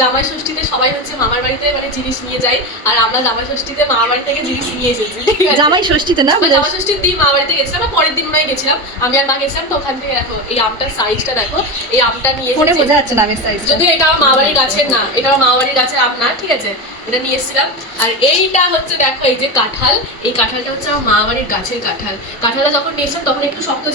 জামাই ষষ্ঠীতে সবাই হচ্ছে মামার বাড়িতে মানে জিনিস নিয়ে যায়, আর আমরা জামাই ষষ্ঠীতে মামার বাড়ি থেকে জিনিস নিয়ে এসেছি। জামাই ষষ্ঠীতে না, জামাই ষষ্ঠীর দিন মামার বাড়িতে গেছিলাম, আর পরের দিন নয় গেছিলাম, আমি আর মা গেছিলাম। তো ওখান থেকে দেখো এই আমটার সাইজটা দেখো, এই আমটা নিয়ে ফোনে বোঝা যাচ্ছে না আমের সাইজ। যদিও এটা আমার মামার বাড়ির গাছের না, এটা আমার মামার বাড়ির গাছের আম না, ঠিক আছে, এটা নিয়ে এসেছিলাম। আর এইটা হচ্ছে দেখো এই যে কাঁঠাল, এই কাঁঠালটা হচ্ছে আমার মামার বাড়ির গাছের কাঁঠাল। কাঁঠালটা যখন নিয়েছিলাম তখন একটু শক্ত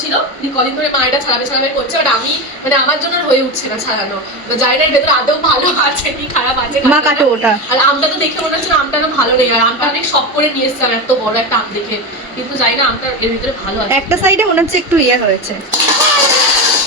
ছিল, কদিন ধরে মা এটা ছাড়াবে করছে, বাট আমি মানে আমার জন্য হয়ে উঠছে না ছাড়ানো। জানি না এর ভেতরে আদৌ ভালো আছে কি খারাপ আছে। মা কাটো ওটা। আর আমটা তো দেখে মনে হচ্ছে না আমটা ভালো নেই, আর আমটা অনেক শখ করে নিয়ে এসেছিলাম এত বড় একটা আম দেখে, কিন্তু জানি না আমটা এর ভিতরে ভালো আছে। একটা সাইডে মনে হচ্ছে একটু ইয়ে হয়েছে,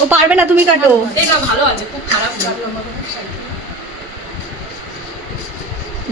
ও পারবে না, তুমি কাটো। এটা ভালো আছে, খুব খারাপ না।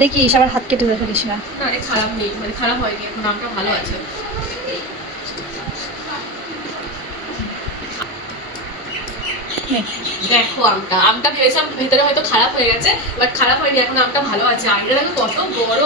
দেখিস আবার হাত কেটে ফেলিস না। না এ খারাপ নেই, মানে খারাপ হয়নি, এখন আমটা ভালো আছে। দেখো আমটা, আমটা ভেবেছিলাম ভিতরে হয়তো খারাপ হয়ে গেছে, বাট খারাপ হয়নি, এখন আমটা ভালো আছে। আর এটা দেখো কত বড়,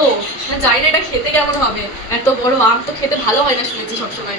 না জানি না এটা খেতে কেমন হবে। এত বড় আম তো খেতে ভালো হয় না শুনেছি সবসময়।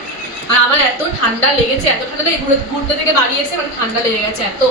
আর আমার এত ঠান্ডা লেগেছে, এত ঠান্ডা লেগে ঘুরতে থেকে বাড়ি এসে মানে ঠান্ডা লেগে গেছে, এত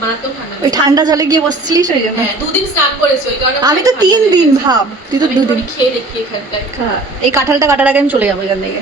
মারাত্মক ঠান্ডা। ওই ঠান্ডা জলে গিয়ে বসছিলিস ওই জন্য? হ্যাঁ 2 দিন স্নান করেছি ওই কারণে। আমি তো 3 দিন, ভাব তুই তো 2 দিন। খেয়ে দেখি এখানটায় এই কাঁঠালটা কাটার আগে আমি চলে যাবো এখান থেকে।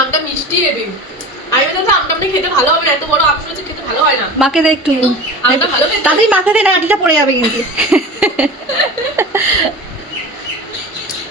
আমটা মিষ্টি হেবি। আমি বলতে আমটা আপনি খেতে ভালো হবে না, এত বড় আম শুনেছি খেতে ভালো হয় না। মাকে দে একটু, আমটা ভালো খেতে। তাড়াতাড়ি মাকে দে, না আটিটা পড়ে যাবে কিন্তু।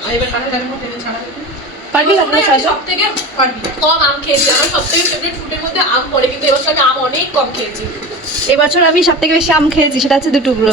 আমি এবার কাঁঠালটাকে টেনে ছাড়াবো। পারবি না? সবথেকে কম আম খেয়েছি, আমার সবথেকে ফেভারিট ফুডের মধ্যে আম পড়ে, কিন্তু এবছর আমি আম অনেক কম খেয়েছি। এবছর আমি সবথেকে বেশি আম খেয়েছি, সেটা হচ্ছে 2 টুকরো।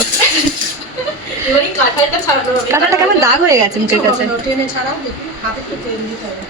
এবার এই কাঁঠালটা ছাড়ানো হবে। কাঁঠালটা কেমন দাগ হয়ে গেছে মুখের কাছে। টেনে ছাড়াও দেখি, হাতে একটু তেল দিতে হবে।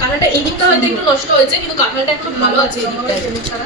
কাঁঠালটা এই দিকটা হয়তো একটু নষ্ট হয়েছে, কিন্তু কাঁঠালটা একটু ভালো আছে এই দিকটা।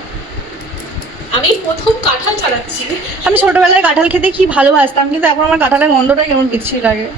আমি প্রথম কাঁঠাল ছাড়াচ্ছি। আমি ছোটবেলায় কাঁঠাল খেতে কি ভালোবাসতাম, কিন্তু এখন আমার কাঁঠালের গন্ধটা কেমন বিচ্ছিরি লাগে।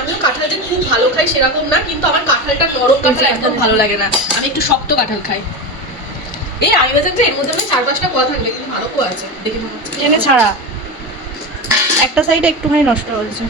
আমিও কাঁঠাল যে খুব ভালো খাই সেরকম না, কিন্তু আমার কাঁঠালটা নরম কাঁঠাল একদম ভালো লাগে না, আমি একটু শক্ত কাঁঠাল খাই। এই আমি বলছি যে এর মধ্যে আমি 4-5টা কোয়া থাকবে, কিন্তু ভালো কোয়া আছে দেখে মনে হচ্ছে। টেনে ছাড়া, একটা সাইডে একটুখানি নষ্ট হয়েছে,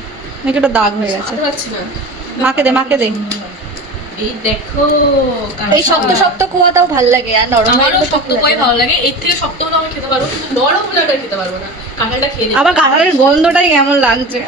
নাকি ওটা দাগ হয়ে গেছে। পাচ্ছি না। মাকে দে, মাকে দে। এই দেখো এই শক্ত শক্ত কোয়াটাও ভালো লাগে, আর নরম আমারও শক্ত কোয়াই ভালো লাগে, এর থেকে শক্ত হলে আমি খেতে পারবো, কিন্তু নরম হলে আমি খেতে পারবো না। কাঁঠালটা খেয়ে দেখি। আবার কাঁঠালের গন্ধটাই কেমন লাগছে,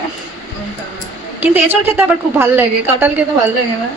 কিন্তু এঁচড় খেতে আবার খুব ভালো লাগে, কাঁঠাল খেতে ভালো লাগে না।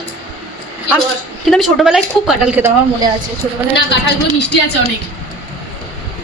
কিন্তু আমি ছোটবেলায় খুব কাঁঠাল খেতাম, আমার মনে আছে ছোটবেলায়। না কাঁঠালগুলো মিষ্টি আছে অনেক,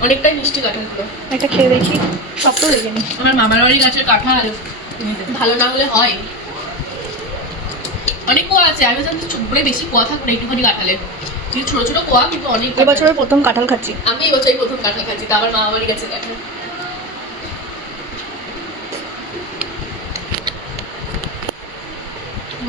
অনেকটাই মিষ্টি কাঁঠালগুলো। একটা খেয়ে দেখি, শক্ত দেখিনি। আমার মামার বাড়ির গাছের কাঁঠাল ভালো না হলে হয়। অনেক কোয়া আছে, আমি জানি চুপ করে বেশি কোয়া থাকবে একটুখানি কাঁঠালের, কিন্তু ছোট ছোট কোয়া, কিন্তু অনেক। এবছরের প্রথম কাঁঠাল খাচ্ছি আমি, এবছরই প্রথম কাঁঠাল খাচ্ছি, তা আমার মামা বাড়ির গাছে কাঁঠাল।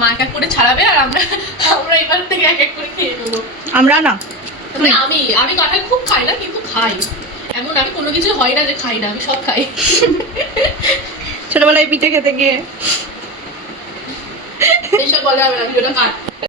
মা এক এক করে ছাড়াবে, আর আমরা এবার থেকে এক এক করে খেয়ে নেবো। আমরা না, আমি কাঁঠাল খুব খাই না, কিন্তু খাই। এমন আমি কোনো কিছু হয় না যে খাই না, আমি সব খাই। ছোটবেলায় পিঠে খেতে গিয়ে এইসব বলে হবে না, ভিডিওটা কাট।